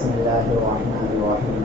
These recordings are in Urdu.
بسم الله الرحمن الرحيم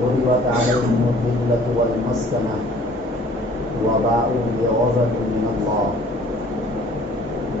ضربت عليهم الذلة والمسكنة وباءوا بغضب من الله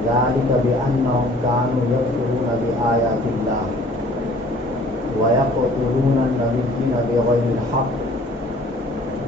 ذلك بأنهم كانوا يكفرون بآيات الله ويقتلون النبيين بغير الحق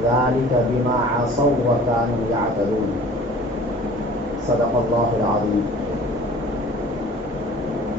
ذلك بما عصوا وكانوا يعتدون صدق الله العظيم.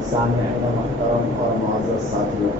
سامعین محترم اور معزز ساتھیوں،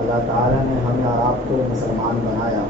اللہ تعالیٰ نے ہمیں اور آپ کو مسلمان بنایا،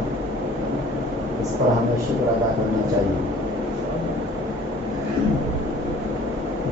اس پر ہمیں شکر ادا کرنا چاہیے۔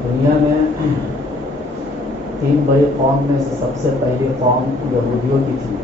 دنیا میں تین بڑی قوم میں سے سب سے پہلی قوم یہودیوں کی تھی،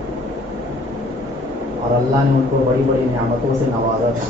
اور اللہ نے ان کو بڑی بڑی نعمتوں سے نوازا تھا،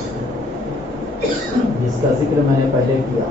جس کا ذکر میں نے پہلے کیا۔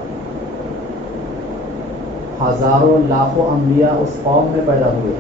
ہزاروں لاکھوں انبیاء اس قوم میں پیدا ہوئے۔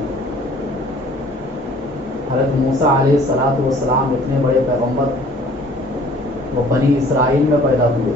حضرت موسیٰ علیہ السلام اتنے بڑے پیغمبر وہ بنی اسرائیل میں پیدا ہوئے۔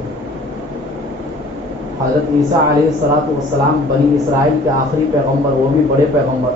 حضرت عیسیٰ علیہ السلام بنی اسرائیل کے آخری پیغمبر، وہ بھی بڑے پیغمبر۔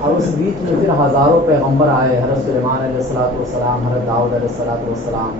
اور اس بیچ میں پھر ہزاروں پیغمبر آئے، حضرت سلیمان علیہ السلام، حضرت داؤد علیہ السلام،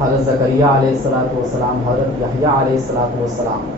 حضرت زکریا علیہ السلام، حضرت یحییٰ علیہ السلام۔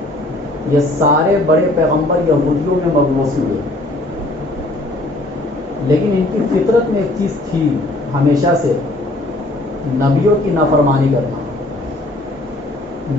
یہ سارے بڑے پیغمبر یہودیوں میں مبعوث ہوئے، لیکن ان کی فطرت میں ایک چیز تھی ہمیشہ سے، نبیوں کی نافرمانی کرنا۔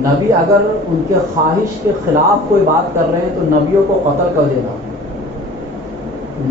نبی اگر ان کے خواہش کے خلاف کوئی بات کر رہے ہیں تو نبیوں کو قتل کر دینا،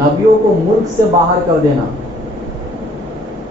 نبیوں کو ملک سے باہر کر دینا،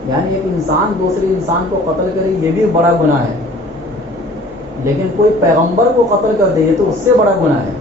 یعنی ایک انسان دوسرے انسان کو قتل کرے یہ بھی بڑا گناہ ہے، لیکن کوئی پیغمبر کو قتل کر دے یہ تو اس سے بڑا گناہ ہے۔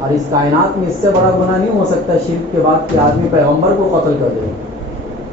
اور اس کائنات میں اس سے بڑا گناہ نہیں ہو سکتا شرک کے بعد کہ آدمی پیغمبر کو قتل کر دے،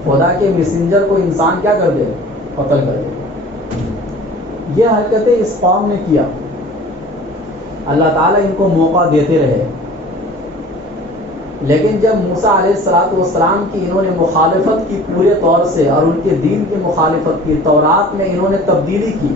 خدا کے میسنجر کو انسان کیا کر دے؟ قتل کر دے۔ یہ حرکتیں اس قوم نے کیا، اللہ تعالیٰ ان کو موقع دیتے رہے، لیکن جب موسیٰ علیہ السلام کی انہوں نے مخالفت کی پورے طور سے اور ان کے دین کی مخالفت کی، تورات میں انہوں نے تبدیلی کی،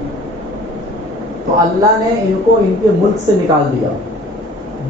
تو اللہ نے ان کو ان کے ملک سے نکال دیا،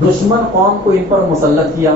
دشمن قوم کو ان پر مسلط کیا۔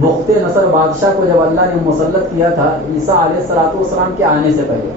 بخت نصر بادشاہ کو جب اللہ نے مسلط کیا تھا عیسیٰ علیہ السلام کے آنے سے پہلے،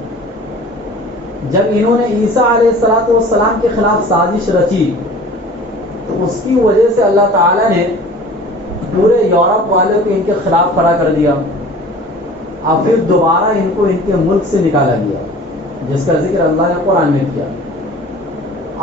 جب انہوں نے عیسیٰ علیہ السلام کے خلاف سازش رچی تو اس کی وجہ سے اللہ تعالیٰ نے پورے یورپ والوں کو ان کے خلاف کھڑا کر دیا، اور پھر دوبارہ ان کو ان کے ملک سے نکالا گیا، جس کا ذکر اللہ نے قرآن میں کیا۔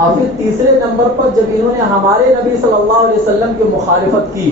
اور پھر تیسرے نمبر پر جب انہوں نے ہمارے نبی صلی اللہ علیہ وسلم کی مخالفت کی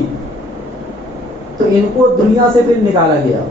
تو ان کو دنیا سے پھر نکالا گیا،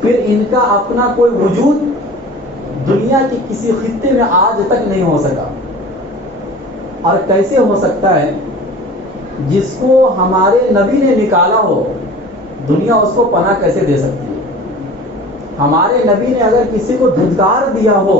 پھر ان کا اپنا کوئی وجود دنیا کی کسی خطے میں آج تک نہیں ہو سکا۔ اور کیسے ہو سکتا ہے؟ جس کو ہمارے نبی نے نکالا ہو دنیا اس کو پناہ کیسے دے سکتی ہے؟ ہمارے نبی نے اگر کسی کو دھتکار دیا ہو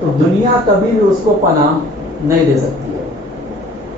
تو دنیا کبھی بھی اس کو پناہ نہیں دے سکتی ہے۔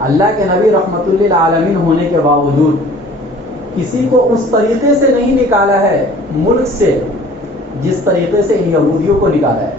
اللہ کے نبی رحمت للعالمین ہونے کے باوجود کسی کو اس طریقے سے نہیں نکالا ہے ملک سے جس طریقے سے ان یہودیوں کو نکالا ہے۔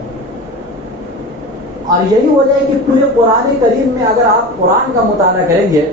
اور یہی وجہ ہے کہ پورے قرآن کریم میں اگر آپ قرآن کا مطالعہ کریں گے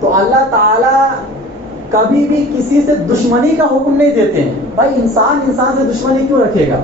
تو اللہ تعالیٰ کبھی بھی کسی سے دشمنی کا حکم نہیں دیتے ہیں۔ بھائی انسان سے دشمنی کیوں رکھے گا؟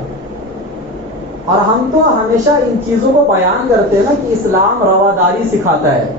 اور ہم تو ہمیشہ ان چیزوں کو بیان کرتے ہیں نا کہ اسلام رواداری سکھاتا ہے،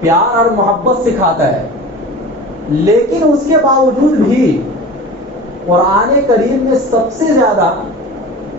پیار اور محبت سکھاتا ہے، لیکن اس کے باوجود بھی قرآن کریم میں سب سے زیادہ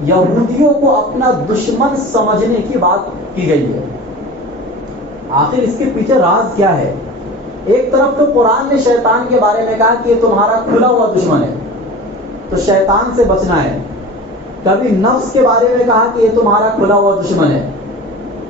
یہودیوں کو اپنا دشمن سمجھنے کی بات کی گئی ہے۔ آخر اس کے پیچھے راز کیا ہے؟ ایک طرف تو قرآن نے شیطان کے بارے میں کہا کہ یہ تمہارا کھلا ہوا دشمن ہے، تو شیطان سے بچنا ہے۔ کبھی نفس کے بارے میں کہا کہ یہ تمہارا کھلا ہوا دشمن ہے،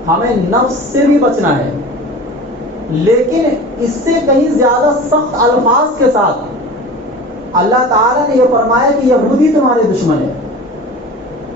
ہمیں نفس سے بھی بچنا ہے، لیکن اس سے کہیں زیادہ سخت الفاظ کے ساتھ اللہ تعالیٰ نے یہ فرمایا کہ یہودی تمہارے دشمن ہے۔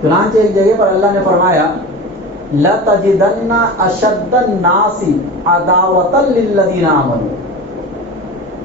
چنانچہ ایک جگہ پر اللہ نے فرمایا لَتَجِدَنَّ أَشَدَّ النَّاسِ عَدَاوَةً لِلَّذِينَ آمَنُوا،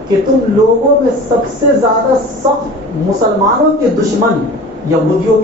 کہ تم لوگوں میں سب سے زیادہ سخت مسلمانوں کے دشمن یہودیوں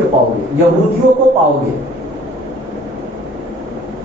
کو پاؤ گے۔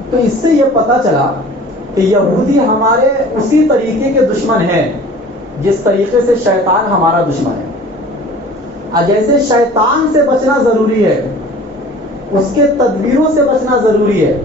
تو اس سے یہ پتہ چلا کہ یہودی ہمارے اسی طریقے کے دشمن ہیں جس طریقے سے شیطان ہمارا دشمن ہے. جیسے شیطان سے بچنا ضروری ہے، اس کے تدبیروں سے بچنا ضروری ہے،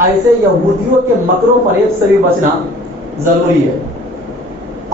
ایسے یہودیوں کے مکر و فریب سے بھی بچنا ضروری ہے.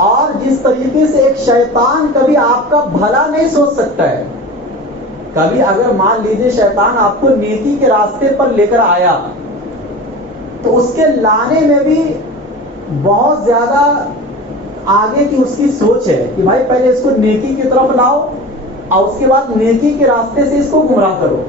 اور جس طریقے سے ایک شیطان کبھی آپ کا بھلا نہیں سوچ سکتا ہے، کبھی اگر مان لیجیے شیطان آپ کو نیکی کے راستے پر لے کر آیا تو اس کے لانے میں بھی بہت زیادہ آگے کی اس کی سوچ ہے کہ بھائی پہلے اس کو نیکی کی طرف لاؤ اور اس کے بعد نیکی کے راستے سے اس کو گمراہ کرو.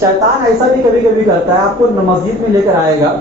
شیطان ایسا بھی کبھی کبھی کرتا ہے، آپ کو مسجد میں لے کر آئے گا،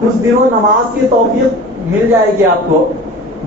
کچھ دنوں نماز کی توفیق مل جائے گی آپ کو،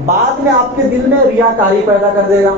بعد میں آپ کے دل میں ریاکاری پیدا کر دے گا،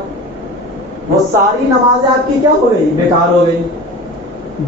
وہ ساری نمازیں آپ کی کیا ہو گئی؟ بیکار ہو گئی.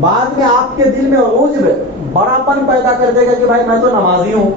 بعد میں آپ کے دل میں عجب، بڑا پن پیدا کر دے گا کہ بھائی میں تو نمازی ہوں.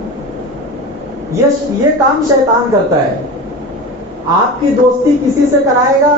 یہ کام شیطان کرتا ہے. آپ کی دوستی کسی سے کرائے گا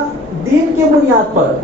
دین کی بنیاد پر،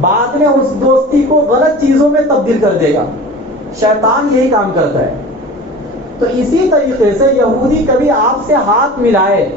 بعد میں اس دوستی کو غلط چیزوں میں تبدیل کر دے گا. شیطان یہی کام کرتا ہے. تو اسی طریقے سے یہودی کبھی آپ سے ہاتھ ملائے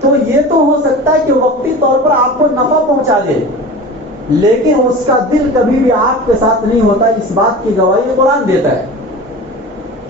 تو یہ تو ہو سکتا ہے کہ وقتی طور پر آپ کو نفع پہنچا دے، لیکن اس کا دل کبھی بھی آپ کے ساتھ نہیں ہوتا. اس بات کی گواہی قرآن دیتا ہے.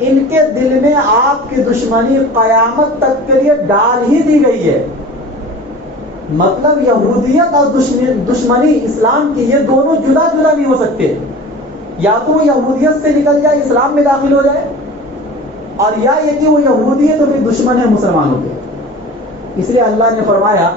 ان کے دل میں آپ کی دشمنی قیامت تک کے لیے ڈال ہی دی گئی ہے. مطلب یہودیت اور دشمنی اسلام کی، یہ دونوں جدا جدا نہیں ہو سکتے. یا تو وہ یہودیت سے نکل جائے اسلام میں داخل ہو جائے، اور یا یہ کہ وہ یہودی ہے تو پھر دشمن ہے مسلمانوں کے. اس لیے اللہ نے فرمایا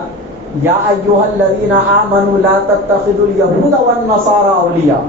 یا ایھا الذین آمنوا لا تتخذوا الیہود والنصارى اولیاء،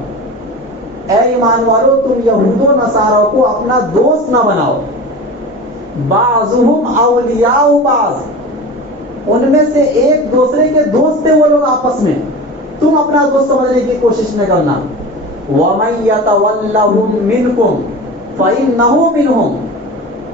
اے ایمان والو تم یہود و نصارہ کو اپنا دوست نہ بناؤ. بعضهم اولیاء بعض، ان میں سے ایک دوسرے کے دوست ہیں وہ لوگ آپس میں، تم اپنا دوست سمجھنے کی کوشش نہ کرنا. وَمَن يَتَوَلَّهُم مِّنكُمْ فَإِنَّهُ مِنْهُمْ،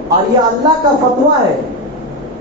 اور یہ اللہ کا فتویٰ ہے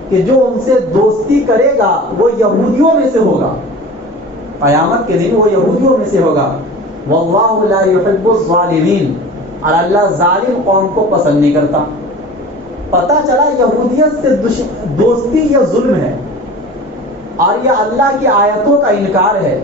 کہ جو ان سے دوستی کرے گا وہ یہودیوں میں سے ہوگا، قیامت کے دن وہ یہودیوں میں سے ہوگا. وَاللَّهُ لَا يُحِبُّ الظَّالِمِينَ، اور اللہ ظالم قوم کو پسند نہیں کرتا. پتہ چلا یہودیت سے دوستی یہ ظلم ہے، اور یہ اللہ کی آیتوں کا انکار ہے.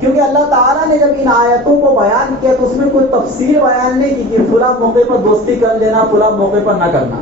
کیونکہ اللہ تعالیٰ نے جب ان آیتوں کو بیان کیا تو اس میں کوئی تفصیل بیان نہیں کی کہ فلاں موقع پر دوستی کر لینا، فلاں موقع پر نہ کرنا،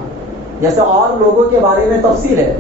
جیسے اور لوگوں کے بارے میں تفصیل ہے.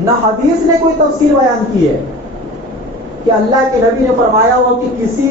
نہ حدیث نے کوئی تفصیل بیان کی ہے کہ اللہ کے نبی نے فرمایا ہوا کہ کسی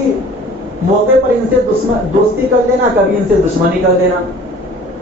موقع پر ان سے دوستی کر لینا، کبھی ان سے دشمنی کر لینا.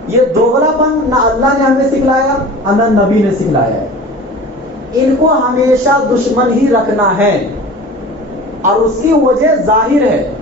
یہ دوغلا پن نہ اللہ نے ہمیں سکھلایا نہ نبی نے سکھلایا ہے. ان کو ہمیشہ دشمن ہی رکھنا ہے، اور اس کی وجہ ظاہر ہے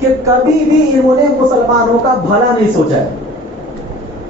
کہ کبھی بھی انہوں نے مسلمانوں کا بھلا نہیں سوچا ہے.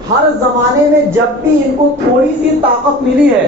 ہر زمانے میں جب بھی ان کو تھوڑی سی طاقت ملی ہے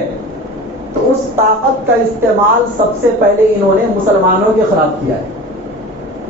تو اس طاقت کا استعمال سب سے پہلے انہوں نے مسلمانوں کے خلاف کیا ہے.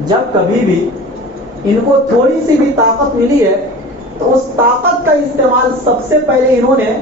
جب کبھی بھی ان کو تھوڑی سی بھی طاقت ملی ہے تو اس طاقت کا استعمال سب سے پہلے انہوں نے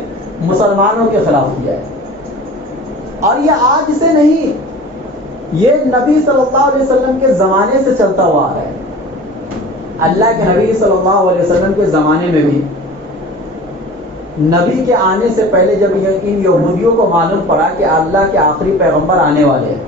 مسلمانوں کے خلاف کیا ہے. اور یہ آج سے نہیں، یہ نبی صلی اللہ علیہ وسلم کے زمانے سے چلتا ہوا آ رہا ہے. اللہ کے نبی صلی اللہ علیہ وسلم کے زمانے میں بھی نبی کے آنے سے پہلے جب ان یہودیوں کو معلوم پڑا کہ اللہ کے آخری پیغمبر آنے والے ہیں،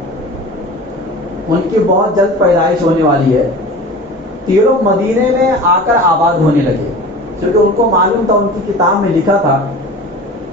ان کی بہت جلد پیدائش ہونے والی ہے، تیروں مدینے میں آ کر آباد ہونے لگے. کیونکہ ان کو معلوم تھا، ان کی کتاب میں لکھا تھا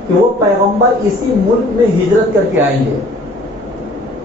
کہ وہ پیغمبر اسی ملک میں ہجرت کر کے آئیں گے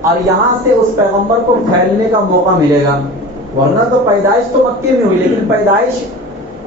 اور یہاں سے اس پیغمبر کو پھیلنے کا موقع ملے گا. ورنہ تو پیدائش تو مکے میں ہوئی، لیکن پیدائش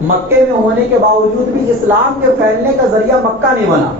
مکے میں ہونے کے باوجود بھی اسلام کے پھیلنے کا ذریعہ مکہ نہیں بنا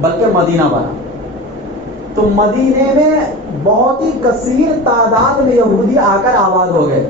بلکہ مدینہ بنا. تو مدینے میں بہت ہی کثیر تعداد میں یہودی آ کر آباد ہو گئے،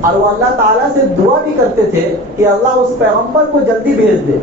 اور وہ اللہ تعالیٰ سے دعا بھی کرتے تھے کہ اللہ اس پیغمبر کو جلدی بھیج دے.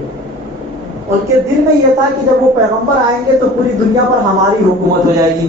ان کے دل میں یہ تھا کہ جب وہ پیغمبر آئیں گے تو پوری دنیا پر ہماری حکومت ہو جائے گی.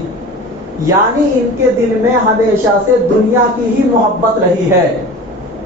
یعنی ان کے دل میں ہمیشہ سے دنیا کی ہی محبت رہی ہے.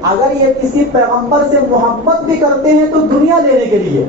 اگر یہ کسی پیغمبر سے محبت بھی کرتے ہیں تو دنیا لینے کے لیے.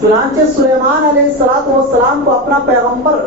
چنانچہ سلیمان علیہ السلام کو اپنا پیغمبر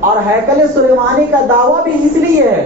اور ہیکل سلیمانی کا دعویٰ بھی اس لیے ہے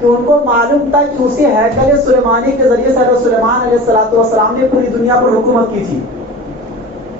کہ ان کو معلوم تھا کہ اسی ہیکل سلیمانی کے ذریعے سے حضرت سلیمان علیہ السلام نے پوری دنیا پر حکومت کی تھی.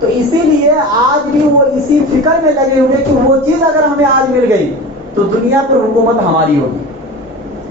تو اسی لیے آج بھی وہ اسی فکر میں لگے ہوئے کہ وہ چیز اگر ہمیں آج مل گئی تو دنیا پر حکومت ہماری ہوگی.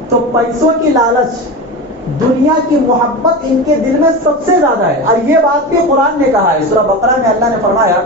تو پیسوں کی لالچ، دنیا کی محبت ان کے دل میں سب سے زیادہ ہے. اور یہ بات بھی قرآن نے کہا ہے. سورہ بقرہ میں اللہ نے فرمایا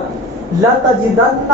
لَتَجِدَنَّ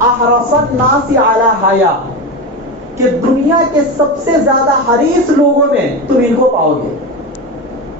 أَحْرَصَ النَّاسِ عَلَى حَيَاةٍ، کہ دنیا کے سب سے زیادہ حریص لوگوں میں تم ان کو پاؤ گے.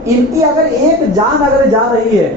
ان کی اگر ایک جان اگر جا رہی ہے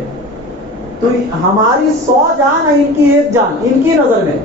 تو ہماری 100 جان ہے ان کی ایک جان ان کی نظر میں،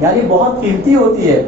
یعنی بہت قیمتی ہوتی ہے.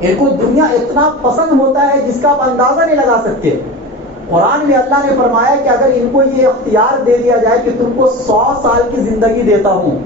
ان کو دنیا اتنا پسند ہوتا ہے جس کا آپ اندازہ نہیں لگا سکتے. قرآن میں اللہ نے فرمایا کہ اگر ان کو یہ اختیار دے دیا جائے کہ تم کو 100 سال کی زندگی دیتا ہوں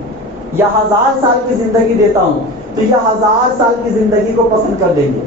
یا 1000 سال کی زندگی دیتا ہوں تو یہ 1000 سال کی زندگی کو پسند کر دیں گے.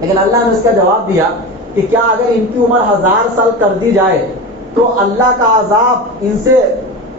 لیکن اللہ نے اس کا جواب دیا کہ کیا اگر ان کی عمر 1000 سال کر دی جائے تو اللہ کا عذاب ان سے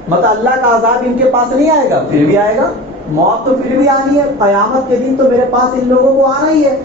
اللہ کا عذاب ان کے پاس نہیں آئے گا؟ پھر بھی آئے گا. موت تو پھر بھی آنی ہے، قیامت کے دن تو میرے پاس ان لوگوں کو آنا ہی ہے.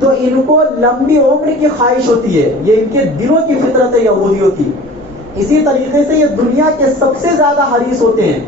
تو ان کو لمبی عمر کی خواہش ہوتی ہے، یہ ان کے دلوں کی فطرت ہے یہودیوں کی. اسی طریقے سے یہ دنیا کے سب سے زیادہ حریص ہوتے ہیں.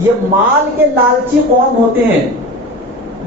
یہ مال کے لالچی قوم ہوتے ہیں.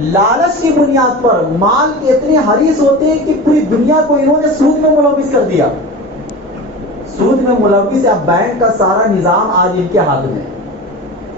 لالچ کی بنیاد پر مال کے اتنے حریص ہوتے ہیں کہ پوری دنیا کو انہوں نے سود میں ملوث کر دیا. سود میں ملوث ہے. اب بینک کا سارا نظام آج ان کے ہاتھ میں ہے.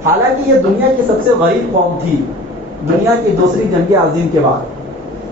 حالانکہ یہ دنیا کی سب سے غریب قوم تھی دنیا کی دوسری جنگ عظیم کے بعد.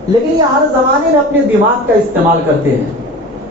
لیکن یہ ہر زمانے میں اپنے دماغ کا استعمال کرتے ہیں.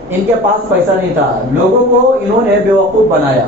ان کے پاس پیسہ نہیں تھا، لوگوں کو انہوں نے بیوقوف بنایا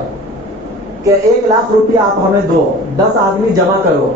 کہ 1 لاکھ روپیہ آپ ہمیں دو، 10 آدمی جمع کرو.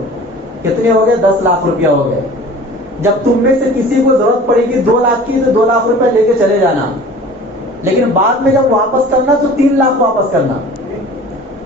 کتنے ہو گئے؟ 10 لاکھ روپیہ ہو گئے. جب تم میں سے کسی کو ضرورت پڑے گی 2 لاکھ کی تو 2 لاکھ روپیہ لے کے چلے جانا، لیکن بعد میں جب واپس کرنا تو 3 لاکھ واپس کرنا.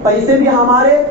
پیسے بھی ہمارے،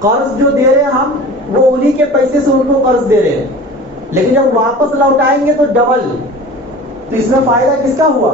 قرض جو دے رہے ہیں ہم وہ انہی کے پیسے سے ان کو قرض دے رہے ہیں، لیکن جب واپس لوٹائیں گے تو ڈبل. تو اس میں فائدہ کس کا ہوا؟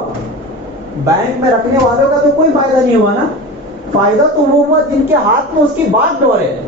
بینک میں رکھنے والوں کا تو کوئی فائدہ نہیں ہوا نا. فائدہ تو وہ ہوا جن کے ہاتھ میں اس کی بات ڈور ہے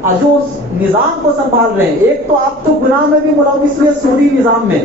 اور جو اس نظام کو سنبھال رہے ہیں. ایک تو آپ تو گناہ میں بھی ملوث ہوئے سودی نظام میں.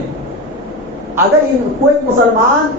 اگر کوئی مسلمان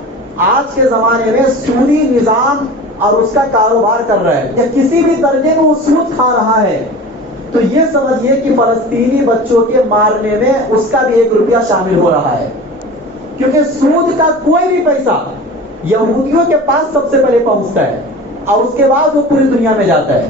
آج کے زمانے میں سودی نظام اور اس کا کاروبار کر رہا ہے یا کسی بھی درجے میں وہ سود کھا رہا ہے تو یہ سمجھیے کہ فلسطینی بچوں کے مارنے میں اس کا بھی 1 روپیہ شامل ہو رہا ہے. کیونکہ سود کا کوئی بھی پیسہ یہودیوں کے پاس سب سے پہلے پہنچتا ہے اور اس کے بعد وہ پوری دنیا میں جاتا ہے.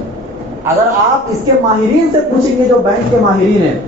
اگر آپ اس کے ماہرین سے پوچھیں گے جو بینک کے ماہرین ہیں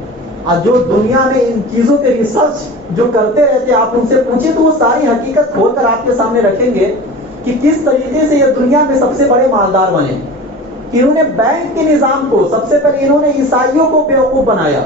اور جو دنیا میں ان چیزوں کے ریسرچ جو کرتے رہتے ہیں، آپ ان سے پوچھیں تو وہ ساری حقیقت کھول کر آپ کے سامنے رکھیں گے کہ کس طریقے سے یہ دنیا میں سب سے بڑے مالدار بنے. کہ انہوں نے بینک کے نظام کو سب سے پہلے انہوں نے عیسائیوں کو بیوقوف بنایا،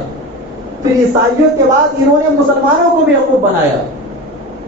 پھر عیسائیوں کے بعد انہوں نے مسلمانوں کو بیوقوف بنایا،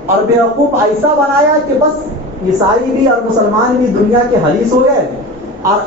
اور بیوقوف ایسا بنایا کہ بس عیسائی بھی اور مسلمان بھی دنیا کے حریص ہو گئے. اور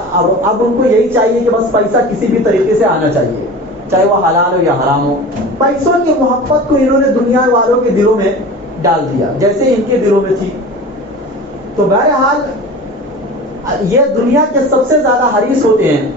اب ان کو یہی چاہیے کہ بس پیسہ کسی بھی طریقے سے آنا چاہیے، چاہے وہ حلال ہو یا حرام ہو. پیسوں کی محبت کو انہوں نے دنیا والوں کے دلوں میں ڈال دیا جیسے ان کے دلوں میں تھی. تو بہرحال یہ دنیا کے سب سے زیادہ حریص ہوتے ہیں،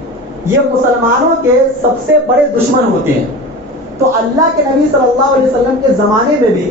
یہ مسلمانوں کے سب سے بڑے دشمن ہوتے ہیں. تو اللہ کے نبی صلی اللہ علیہ وسلم کے زمانے میں بھی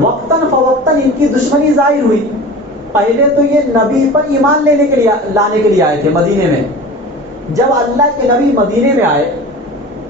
وقتاً فوقتاً ان کی دشمنی ظاہر ہوئی. پہلے تو یہ نبی پر ایمان لانے کے لیے آئے تھے مدینے میں. جب اللہ کے نبی مدینے میں آئے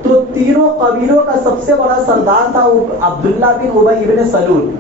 تو تینوں قبیلوں کا سب سے بڑا سردار تھا عبداللہ بن ابی بن سلول.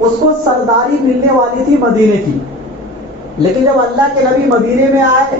اس کو سرداری ملنے والی تھی مدینے کی. لیکن جب اللہ کے نبی مدینے میں آئے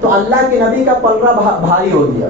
تو اللہ کے نبی کا پلڑا بھاری ہو گیا.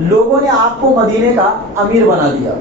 لوگوں نے آپ کو مدینے کا امیر بنا دیا.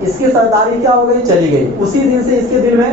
اس کی سرداری کیا ہو گئی؟ چلی گئی. اسی دن سے اس کے دل میں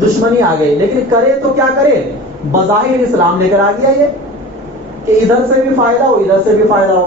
دشمنی آ گئی. لیکن کرے تو کیا کرے؟ بظاہر اسلام لے کر آ گیا یہ کہ ادھر سے بھی فائدہ ہو ادھر سے بھی فائدہ ہو.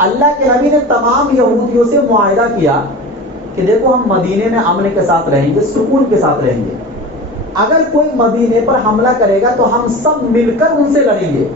اللہ کے نبی نے تمام یہودیوں سے معاہدہ کیا کہ دیکھو ہم مدینے میں امن کے ساتھ رہیں گے، سکون کے ساتھ رہیں گے. اگر کوئی مدینے پر حملہ کرے گا تو ہم سب مل کر ان سے لڑیں گے.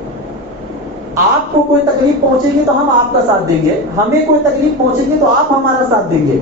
آپ کو کوئی تکلیف پہنچے گی تو ہم آپ کا ساتھ دیں گے، ہمیں کوئی تکلیف پہنچے گی تو آپ ہمارا ساتھ دیں گے.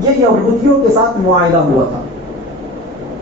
یہ یہودیوں کے ساتھ معاہدہ ہوا تھا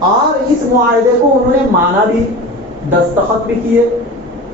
اور اس معاہدے کو انہوں نے مانا بھی، دستخط بھی کیے.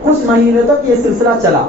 کچھ مہینے تک یہ سلسلہ چلا.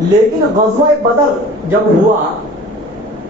لیکن غزوہ بدر جب ہوا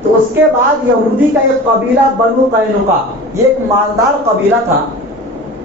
تو اس کے بعد یہودی کا ایک قبیلہ بنو قینقاع، یہ ایک مالدار قبیلہ تھا،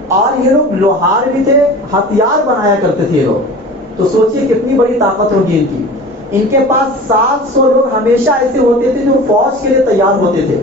اور یہ لوگ لوہار بھی تھے، ہتھیار بنایا کرتے تھے یہ لوگ. تو سوچئے کتنی بڑی طاقت ہوگی ان کی. ان کے پاس 700 لوگ ہمیشہ ایسے ہوتے تھے جو فوج کے لیے تیار ہوتے تھے،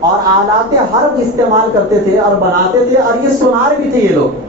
اور آلات حرب استعمال کرتے تھے اور بناتے تھے. اور یہ سونار بھی تھے، یہ لوگ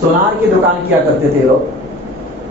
سونار کی دکان کیا کرتے تھے یہ لوگ.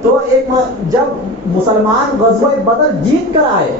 تو ایک جب مسلمان غزوہ بدر جیت کر آئے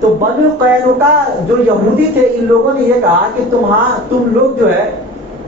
تو بنو قینقاع جو یہودی تھے، ان لوگوں نے یہ کہا کہ تم لوگ جو ہے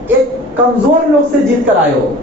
ایک کمزور لوگ سے جیت کر آئے ہو،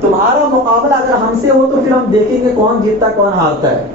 تمہارا مقابلہ اگر ہم سے ہو تو پھر ہم دیکھیں گے کون جیتتا کون ہارتا ہے.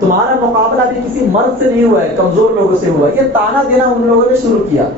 تمہارا مقابلہ بھی کسی مرد سے نہیں ہوا ہے، کمزور لوگوں سے ہوا ہے. یہ تانا دینا ان لوگوں نے شروع کیا.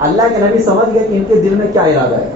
اللہ کے نبی سمجھ گئے کہ ان کے دل میں کیا ارادہ ہے.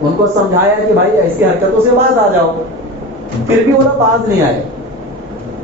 ان کو سمجھایا کہ بھائی ایسی حرکتوں سے باز آ جاؤ. پھر بھی وہ لوگ باز نہیں آئے.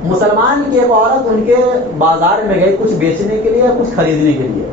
مسلمان کی ایک عورت ان کے بازار میں گئی کچھ بیچنے کے لیے یا کچھ خریدنے کے لیے،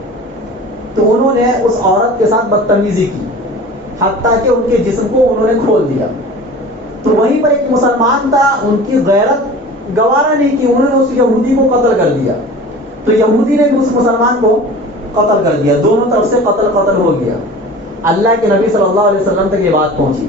تو انہوں نے اس عورت کے ساتھ بدتمیزی کی، حتیٰ کہ ان کے جسم کو انہوں نے کھول دیا. تو وہیں پر ایک مسلمان تھا، ان کی غیرت گوارا نہیں کی، انہوں نے اس یہودی کو قتل کر دیا. تو یہودی نے بھی اس مسلمان کو قتل کر دیا. دونوں طرف سے قتل ہو گیا. اللہ کے نبی صلی اللہ علیہ وسلم تک یہ بات پہنچی.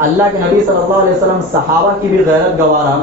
اللہ کے نبی صلی اللہ علیہ وسلم صحابہ کی بھی غیرت گوارا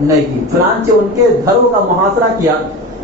نہیں کی، چنانچہ ان کے گھروں کا محاصرہ کیا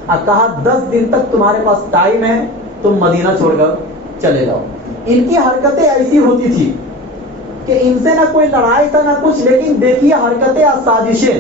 اور کہا 10 دن تک تمہارے پاس ٹائم ہے، تم مدینہ چھوڑ کر چلے جاؤ. ان کی حرکتیں ایسی ہوتی تھی کہ ان سے نہ کوئی لڑائی تھا نہ کچھ، لیکن دیکھیے حرکتیں اور سازشیں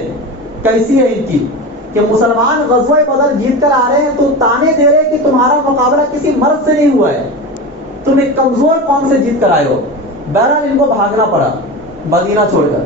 کیسی ہیں ان کی کہ مسلمان غزوہ بدر جیت کر آ رہے ہیں تو تانے دے رہے کہ تمہارا مقابلہ کسی مرد سے نہیں ہوا ہے، تم ایک کمزور قوم سے جیت کر آئے ہو. بہرحال ان کو بھاگنا پڑا مدینہ چھوڑ کر.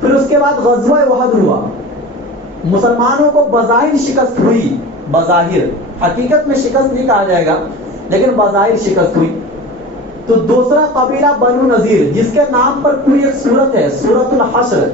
پھر اس کے بعد غزوہ احد ہوا. مسلمانوں کو بظاہر شکست ہوئی، بظاہر، حقیقت میں شکست نہیں کہا جائے گا لیکن بظاہر شکست ہوئی. تو دوسرا قبیلہ بنو نذیر، جس کے نام پر پوری ایک سورت ہے، سورت الحشر،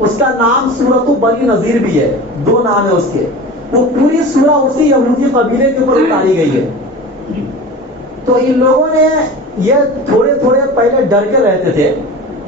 اس کا نام سورت بنی نذیر بھی ہے، 2 نام ہے اس کے. وہ پوری سورہ اسی یہودی قبیلے کے اوپر اتاری گئی ہے. تو ان لوگوں نے یہ تھوڑے پہلے ڈر کے رہتے تھے،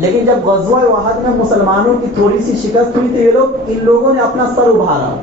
لیکن جب غزوہ احد میں مسلمانوں کی تھوڑی سی شکست ہوئی تو ان لوگوں نے اپنا سر ابھارا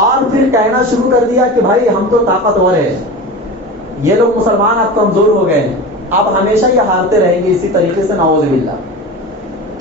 اور پھر کہنا شروع کر دیا کہ بھائی ہم تو طاقتور ہیں، یہ لوگ مسلمان اب کمزور ہو گئے ہیں، اب ہمیشہ یہ ہارتے رہیں گے اسی طریقے سے، نعوذ باللہ.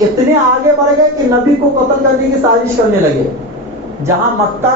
اتنے آگے بڑھ گئے کہ نبی کو قتل کرنے کی سازش کرنے لگے. جہاں مکہ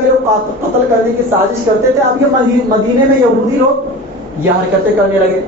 کے لوگ قتل کرنے کی سازش کرتے تھے، اب یہ مدینے میں یہودی لوگ یہ حرکتیں کرنے لگے.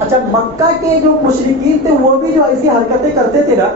اچھا، مکہ کے جو مشرکین تھے وہ بھی جو ایسی حرکتیں کرتے تھے نا،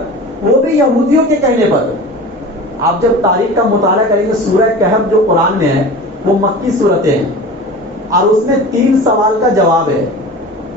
وہ بھی یہودیوں کے کہنے پر. آپ جب تاریخ کا مطالعہ کریں گے، سورہ کہف جو قرآن میں ہے وہ مکی صورتیں ہیں، اور اس میں 3 سوال کا جواب ہے.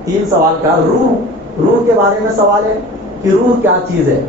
3 سوال کا، روح کے بارے میں سوال ہے کہ روح کیا چیز ہے،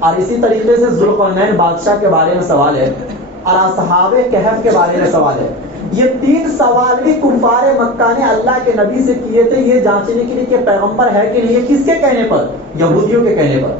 اور اسی طریقے سے ذوالقرنین بادشاہ کے بارے میں سوال ہے، اور اصحاب کہف کے بارے میں سوال ہے. یہ 3 سوال بھی کفار مکہ نے اللہ کے نبی سے کیے تھے، یہ جانچنے کے لیے کہ پیغمبر ہے کہ نہیں. کس کے کہنے پر؟ یہودیوں کے کہنے پر.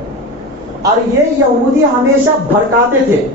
اور یہ یہودی ہمیشہ بھڑکاتے تھے،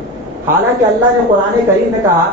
حالانکہ اللہ نے قرآن کریم میں کہا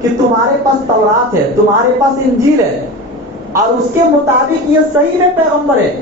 کہ تمہارے پاس تورات ہے، تمہارے پاس انجیل ہے، اور اس کے مطابق یہ صحیح میں پیغمبر ہے.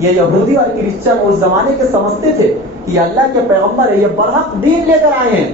یہ یہودی اور کرسچن اس زمانے کے سمجھتے تھے کہ یہ اللہ کے پیغمبر ہے، یہ برحق دین لے کر آئے ہیں.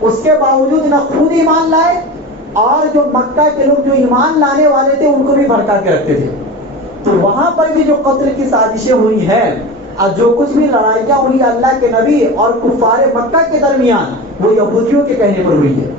اس کے باوجود نہ خود ایمان لائے، اور جو مکہ کے لوگ جو ایمان لانے والے تھے ان کو بھی بھڑکا کے رکھتے تھے. تو وہاں پر بھی جو قتل کی سازشیں ہوئی ہیں اور جو کچھ بھی لڑائیاں ہوئی اللہ کے نبی اور کفار مکہ کے درمیان، وہ یہودیوں کے کہنے پر ہوئی ہے.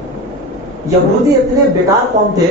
یہودی اتنے بیکار قوم تھے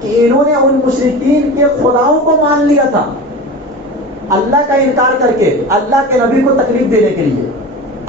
کہ انہوں نے ان مشرکین کے خداؤں کو مان لیا تھا، اللہ کا انکار کر کے، اللہ کے نبی کو تکلیف دینے کے لیے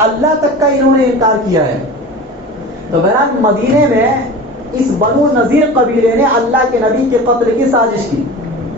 اللہ تک کا انہوں نے انکار کیا ہے. تو بہرحال مدینے میں اس بنو نذیر قبیلے نے اللہ کے نبی کے قتل کی سازش کی.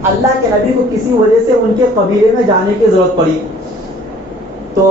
اللہ کے نبی کو کسی وجہ سے ان کے قبیلے میں جانے کی ضرورت پڑی، تو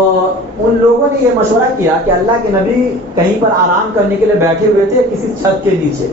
ان لوگوں نے یہ مشورہ کیا کہ اللہ کے نبی کہیں پر آرام کرنے کے لیے بیٹھے ہوئے تھے کسی چھت کے نیچے.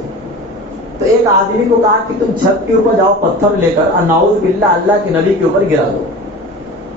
تو ایک آدمی کو کہا کہ تم چھت کے اوپر جاؤ پتھر لے کر اور نعوذ باللہ اللہ کے نبی کے اوپر گرا دو.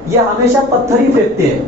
یہ ہمیشہ پتھر ہی پھینکتے ہیں،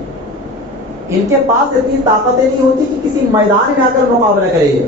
ان کے پاس اتنی طاقتیں نہیں ہوتی کہ کسی میدان میں آ کر مقابلہ کرے.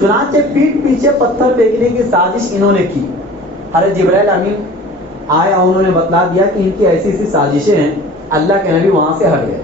چنانچہ پیٹ پیچھے پتھر پھینکنے کی سازش انہوں نے کی. حضرت جبرائیل امین آئے اور انہوں نے بتلا دیا کہ ان کی ایسی ایسی سازشیں ہیں. اللہ کے نبی وہاں سے ہٹ گئے.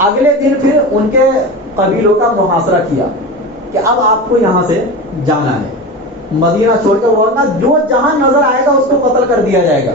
اگلے دن پھر ان کے قبیلوں کا محاصرہ کیا کہ اب آپ کو یہاں سے جانا ہے. مدینہ چھوڑ کر، ورنہ جو جہاں نظر آئے گا اس کو قتل کر دیا جائے گا.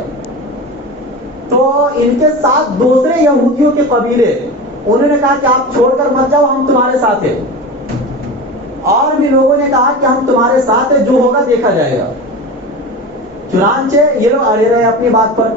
تو ان کے ساتھ دوسرے یہودیوں کے قبیلے، انہوں نے کہا کہ آپ چھوڑ کر مت جاؤ، ہم تمہارے ساتھ ہیں. اور بھی لوگوں نے کہا کہ ہم تمہارے ساتھ ہیں، جو ہوگا دیکھا جائے گا. چنانچہ یہ لوگ اڑے رہے اپنی بات پر.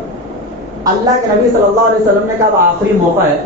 اللہ کے نبی صلی اللہ علیہ وسلم نے کہا اب آخری موقع ہے،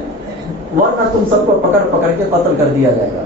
ورنہ تم سب کو پکڑ پکڑ کے قتل کر دیا جائے گا.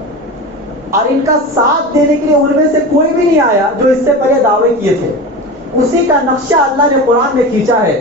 اور ان کا ساتھ دینے کے لیے ان میں سے کوئی بھی نہیں آیا جو اس سے پہلے دعوے کیے تھے. اسی کا نقشہ اللہ نے قرآن میں کھینچا ہے.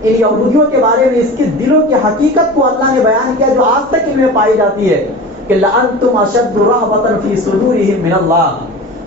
ان یہودیوں کے بارے میں اس کی دلوں کی حقیقت کو اللہ نے بیان کیا جو آج تک ان میں پائی جاتی ہے کہ لأنتم اشد رہبۃ فی صدورہم من اللہ،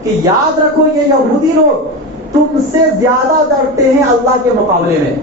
کہ یاد رکھو یہ یہودی لوگ تم سے زیادہ ڈرتے ہیں اللہ کے مقابلے میں.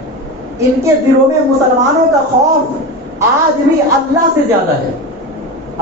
ان کے دلوں میں مسلمانوں کا خوف آج بھی اللہ سے زیادہ ہے،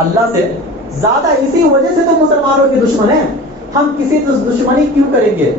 اللہ سے زیادہ. اسی وجہ سے تو مسلمانوں کے دشمن ہیں. ہم کسی دشمنی کیوں کریں گے؟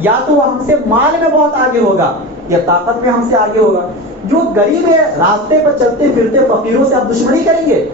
یا تو وہ ہم سے مال میں بہت آگے ہوگا یا طاقت میں ہم سے آگے ہوگا. جو غریب ہے راستے پر چلتے پھرتے فقیروں سے آپ دشمنی کریں گے؟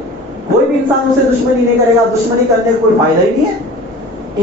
کوئی بھی انسان اسے دشمنی نہیں کرے گا. دشمنی کرنے کا کوئی فائدہ ہی نہیں ہے.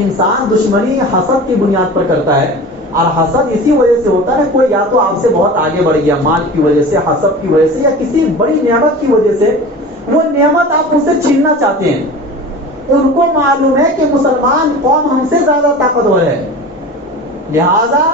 انسان دشمنی حسد کی بنیاد پر کرتا ہے، اور حسد اسی وجہ سے ہوتا ہے کوئی یا تو آپ سے بہت آگے بڑھ گیا مال کی وجہ سے، حسد کی وجہ سے، یا کسی بڑی نعمت کی وجہ سے. وہ نعمت آپ ان سے چھیننا چاہتے ہیں. ان کو معلوم ہے کہ مسلمان قوم ہم سے زیادہ طاقتور ہے، لہذا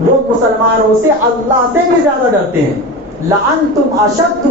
وہ مسلمانوں سے اللہ سے بھی زیادہ ڈرتے ہیں. لأنتم اشد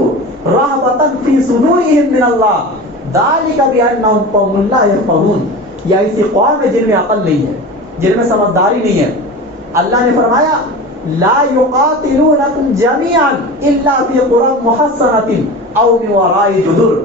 رہبۃ فی صدورہم من اللہ ذلک بانہم قوم لا یفقہون. یا ایسی قوم ہے جن میں عقل نہیں ہے، جن میں سمجھداری نہیں ہے. اللہ نے فرمایا لا یقاتلونکم جمیعا الا فی قری محصنۃ او من وراء جدر.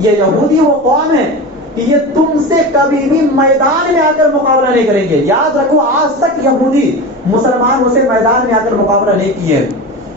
یہ یہودی وہ قوم ہے کہ یہ تم سے کبھی بھی میدان میں آ کر مقابلہ نہیں کریں گے. یاد رکھو آج تک یہودی مسلمانوں سے میدان میں آ کر مقابلہ نہیں کیے.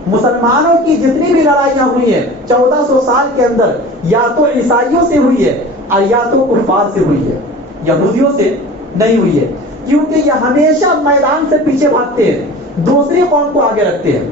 مسلمانوں کی جتنی بھی لڑائیاں ہوئی ہیں 1400 سال کے اندر یا تو عیسائیوں سے ہوئی ہے اور یا تو کفار سے ہوئی ہے، یہودیوں سے نہیں ہوئی ہے. کیونکہ یہ ہمیشہ میدان سے پیچھے بھاگتے ہیں، دوسری قوم کو آگے رکھتے ہیں.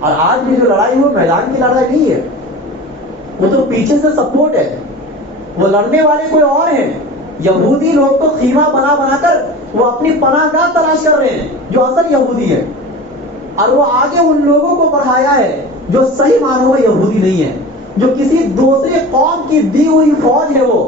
اور آج بھی جو لڑائی ہوئی میدان کی لڑائی نہیں ہے، وہ تو پیچھے سے سپورٹ ہے. وہ لڑنے والے کوئی اور ہیں. یہودی لوگ تو خیمہ بنا بنا کر وہ اپنی پناہ گاہ تلاش کر رہے ہیں جو اصل یہودی ہے، اور وہ آگے ان لوگوں کو بڑھایا ہے جو صحیح معنوں میں یہودی نہیں ہے، جو کسی دوسری قوم کی دی ہوئی فوج ہے، وہ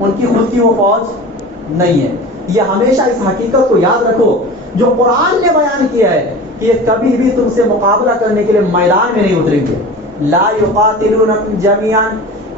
ان کی خود کی وہ فوج نہیں ہے. یہ ہمیشہ اس حقیقت کو یاد رکھو جو قرآن نے بیان کیا ہے کہ یہ کبھی بھی تم سے مقابلہ کرنے کے لیے میدان میں نہیں اتریں گے. لا یقاتلونکم جمیعا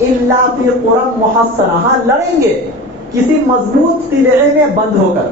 الا فی قری محصنہ. ہاں لڑیں گے کسی مضبوط قلعے میں بند ہو کر،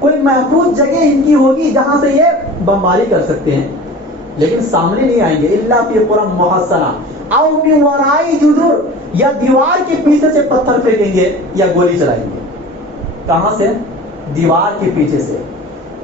کوئی محفوظ جگہ ان کی ہوگی جہاں سے یہ بمباری کر سکتے ہیں، لیکن سامنے نہیں آئیں گے. الا فی قری محصنہ او من وراء جدر. یا دیوار کے پیچھے سے پتھر پھینکیں گے یا گولی چلائیں گے. کہاں سے؟ دیوار کے پیچھے سے.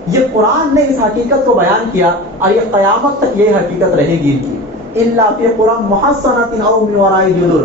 یہ قرآن نے اس حقیقت کو بیان کیا اور یہ قیامت تک یہ حقیقت رہے گی ان کی. الا فی قری محصنۃ او من وراء جدر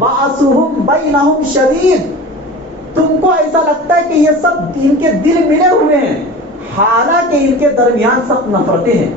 بأسهم بینہم شدید. تم کو ایسا لگتا ہے کہ یہ سب ان کے دل ملے ہوئے ہیں، حالانکہ ان کے درمیان سخت نفرتیں ہیں.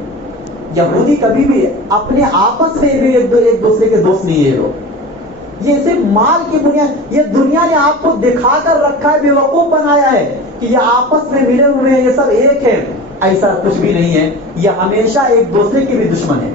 یہودی کبھی بھی اپنے آپس میں بھی ایک دوسرے کے دوست نہیں ہے. لوگ یہ صرف مال کی بنیاد، یہ دنیا نے آپ کو دکھا کر رکھا ہے، بیوقوف بنایا ہے کہ یہ آپس میں ملے ہوئے ہیں، یہ سب ایک ہے. ایسا کچھ بھی نہیں ہے. یہ ہمیشہ ایک دوسرے کے بھی دشمن ہے.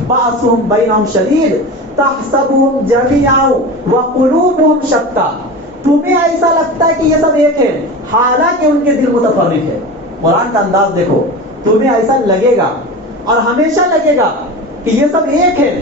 بأسهم بینہم شدید تحسبهم جمیعا وقلوبهم شتیٰ. تمہیں ایسا لگتا ہے کہ یہ سب ایک ہے، حالانکہ ان کے دل متفرق ہے. قرآن کا انداز دیکھو. تمہیں ایسا لگے گا اور ہمیشہ لگے گا کہ یہ سب ایک ہے،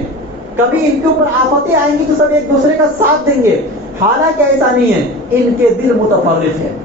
کبھی ان کے اوپر آفتیں آئیں گی تو سب ایک دوسرے کا ساتھ دیں گے، حالانکہ ایسا نہیں ہے. ان کے دل متفرق ہیں،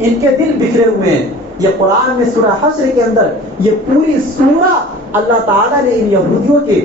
ان کے دل بکھرے ہوئے ہیں. یہ قرآن میں سورہ حشر کے اندر یہ پوری سورہ اللہ تعالیٰ نے ان یہودیوں کے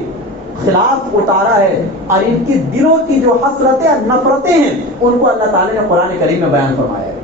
خلاف اتارا ہے، اور ان کی دلوں کی جو حسرتیں اور نفرتیں ہیں ان کو اللہ تعالیٰ نے قرآن کریم میں بیان فرمایا ہے.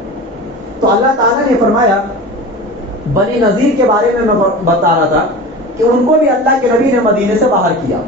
تو اللہ تعالیٰ نے فرمایا بنی نذیر کے بارے میں بتا رہا تھا کہ ان کو بھی اللہ کے نبی نے مدینے سے باہر کیا.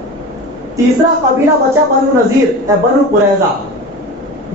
تیسرا قبیلہ بچا بنو نذیر، بنو قریظہ.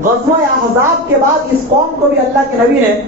غزوہ احزاب کے بعد اس قوم کو بھی اللہ کے نبی نے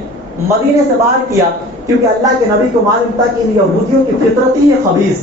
مدینے سے باہر کیا، کیونکہ اللہ کے نبی کو معلوم تھا کہ ان یہودیوں کی فطرت ہی ہے خبیث.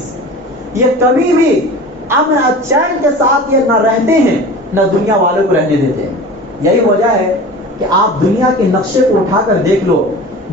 یہ کبھی بھی امن اور چین کے ساتھ یہ نہ رہتے ہیں نہ دنیا والوں کو رہنے دیتے ہیں. یہی وجہ ہے کہ آپ دنیا کے نقشے کو اٹھا کر دیکھ لو،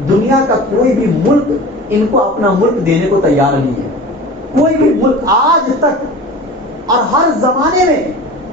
دنیا کا کوئی بھی ملک ان کو اپنا ملک دینے کو تیار نہیں ہے. کوئی بھی ملک آج تک اور ہر زمانے میں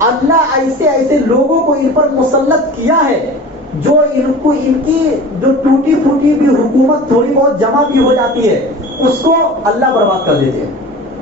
اللہ ایسے ایسے لوگوں کو ان پر مسلط کیا ہے جو ان کو ان کی جو ٹوٹی پھوٹی بھی حکومت تھوڑی بہت جمع بھی ہو جاتی ہے اس کو اللہ برباد کر دیتے ہیں,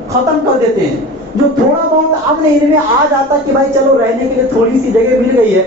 ختم کر دیتے ہیں. جو تھوڑا بہت امن ان میں آ جاتا کہ بھائی چلو رہنے کے لیے تھوڑی سی جگہ مل گئی ہے,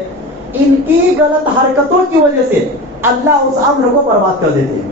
ان کی غلط حرکتوں کی وجہ سے اللہ اس امن کو برباد کر دیتے ہیں,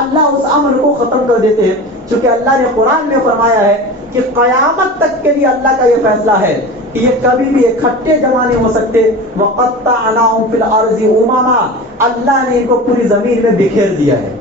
اللہ اس امن کو ختم کر دیتے ہیں. چونکہ اللہ نے قرآن میں فرمایا ہے کہ قیامت تک کے لیے اللہ کا یہ فیصلہ ہے کہ یہ کبھی بھی اکٹھے جمع نہیں ہو سکتے. وَقَطَّعْنَاهُمْ فِي الْأَرْضِ أُمَمًا, اللہ نے ان کو پوری زمین میں بکھیر دیا ہے.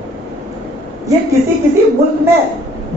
یہ کسی ملک میں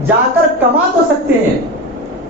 جا کر کما تو سکتے ہیں,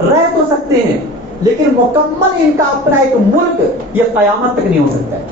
رہ تو سکتے ہیں, لیکن مکمل ان کا اپنا ایک ملک یہ قیامت تک نہیں ہو سکتا ہے.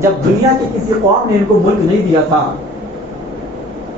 جب دنیا کی کسی قوم نے ان کو ملک نہیں دیا تھا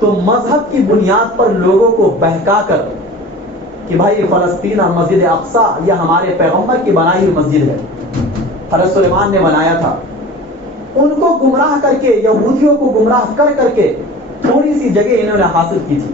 تو مذہب کی بنیاد پر لوگوں کو بہکا کر کہ بھائی فلسطین اور مسجد اقصی یہ ہمارے پیغمبر کی بنائی ہوئی مسجد ہے, حضرت سلیمان نے بنایا تھا, ان کو گمراہ کر کے, یہودیوں کو گمراہ کر کے تھوڑی سی جگہ انہوں نے حاصل کی تھی,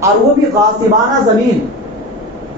اور وہ بھی غاصبانہ زمین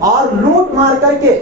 اور لوٹ مار کر کے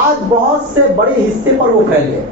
آج بہت سے بڑے حصے پر وہ پھیل گئے.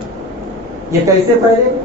یہ کیسے پھیلے؟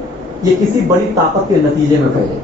یہ کسی بڑی طاقت کے نتیجے میں پھیلے,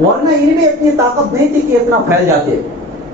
ورنہ ان میں اتنی طاقت نہیں تھی کہ اتنا پھیل جاتے.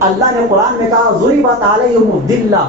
اللہ نے قرآن میں کہا ضربت علیہم الذلہ,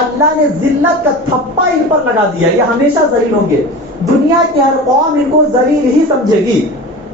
اللہ نے ذلت کا تھپا ان پر لگا دیا, یہ ہمیشہ ذلیل ہوں گے. دنیا کی ہر قوم ان کو ذلیل ہی سمجھے گی,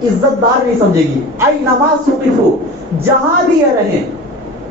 عزت دار نہیں سمجھے گی. اینما ثقفوا, جہاں بھی یہ رہیں.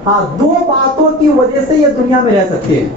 ہاں, دو باتوں کی وجہ سے یہ دنیا میں رہ سکتے ہیں,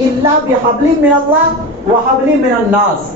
الا بحبل من اللہ وحبل من الناس,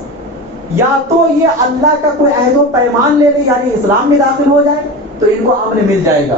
یا تو یہ اللہ کا کوئی عہد و پیمان لے لے یعنی اسلام میں داخل ہو جائے تو ان کو امن مل جائے گا,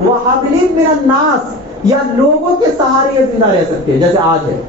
وحبل من الناس, یا لوگوں کے سہارے یہ زندہ رہ سکتے ہیں جیسے آج ہے.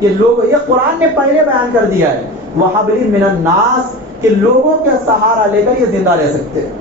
یہ لوگ, یہ قرآن نے پہلے بیان کر دیا ہے وحبل من الناس کہ لوگوں کے سہارا لے کر یہ زندہ رہ سکتے ہیں.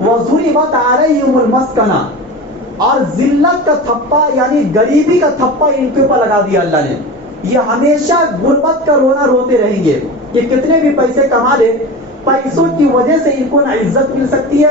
وضربت علیہم المسکنہ, اور ذلت کا تھپا یعنی غریبی کا تھپا ان کے اوپر لگا دیا اللہ نے. یہ ہمیشہ غربت کا رونا روتے رہیں گے. یہ کتنے بھی پیسے کما لے, پیسوں کی وجہ سے ان کو نہ عزت مل سکتی ہے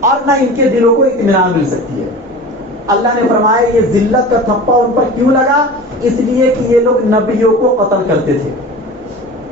اور نہ ان کے دلوں کو اطمینان مل سکتی ہے. اللہ نے فرمایا یہ ذلت کا تھپا ان پر کیوں لگا؟ اس لیے کہ یہ لوگ نبیوں کو قتل کرتے تھے.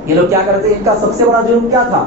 یہ لوگ کیا کرتے, ان کا سب سے بڑا جرم کیا تھا؟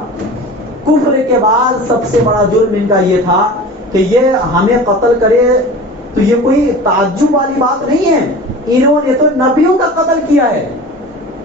کفر کے بعد سب سے بڑا جرم ان کا یہ تھا کہ یہ ہمیں قتل کرے تو یہ کوئی تعجب والی بات نہیں ہے, انہوں نے تو نبیوں کا قتل کیا ہے.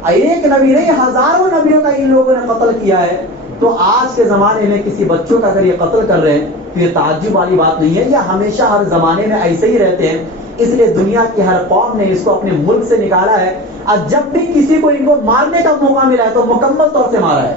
ایک نبی نہیں, ہزاروں نبیوں کا ان لوگوں نے قتل کیا ہے. تو آج کے زمانے میں کسی بچوں کا اگر یہ قتل کر رہے ہیں تو یہ تعجب والی بات نہیں ہے, یہ ہمیشہ ہر زمانے میں ایسے ہی رہتے ہیں. اس لیے دنیا کی ہر قوم نے اس کو اپنے ملک سے نکالا ہے, اور جب بھی کسی کو ان کو مارنے کا موقع ملا ہے تو مکمل طور سے مارا ہے.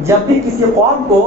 جب بھی کسی قوم کو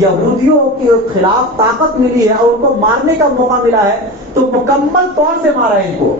یہودیوں کے خلاف طاقت ملی ہے اور ان کو مارنے کا موقع ملا ہے تو مکمل طور سے مارا ہے ان کو,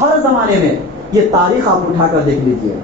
ہر زمانے میں. یہ تاریخ آپ اٹھا کر دیکھ لیجئے.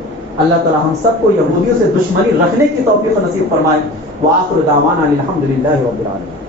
اللہ تعالی ہم سب کو یہودیوں سے دشمنی رکھنے کی توفیق نصیب فرمائے. وآخر دعوانا الحمدللہ رب العالمین.